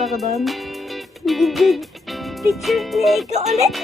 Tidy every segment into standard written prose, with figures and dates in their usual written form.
pa ka doon? Picture play ka ulit.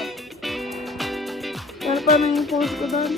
Para paano yung pose ko doon?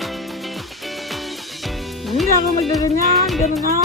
Hindi ako magdaganyan. Ganun na.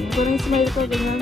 Ano ko yung smile ko? Ganyan.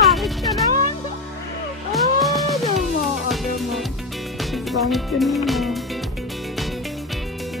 Pangit ka naman. Alam mo. Pangit ka naman.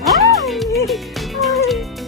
Ay! Ay!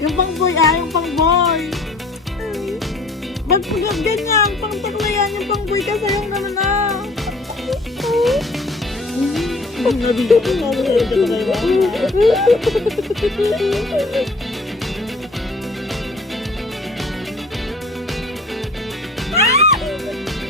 Yung pang boy, yung pang boy. Ba't pag ganyan? Pang takla yan. Yung pang boy kasi yung naman na. Nabigyan ko na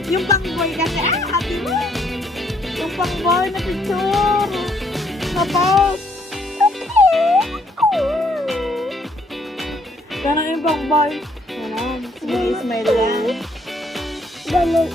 yung pang boy kasi, ate mo. Yung pang boy na picture. Tapos. Ganun yung pang boy. Ganun. Sige, smile yan. Ganun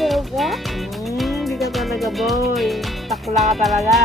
talaga? Hindi ka talaga boy. Takla ka talaga.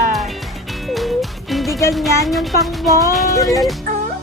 Hindi ganyan yung pang boy. Ganun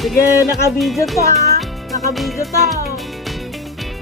Sige, naka-video to Naka-video to.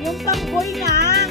Yung pang boy nga.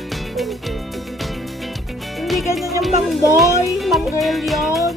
Hindi ganyan yung pang boy. Pang girl yun.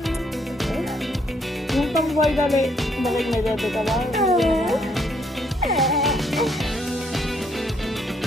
Yung pang boy dali. Bakit may dati ka ba?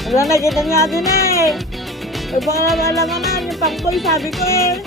Wala, nakita niya din eh. Eh, baka alam mo na, yung pang boy, sabi ko eh.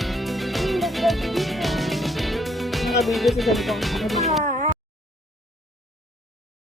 Naka-video sa cellphone.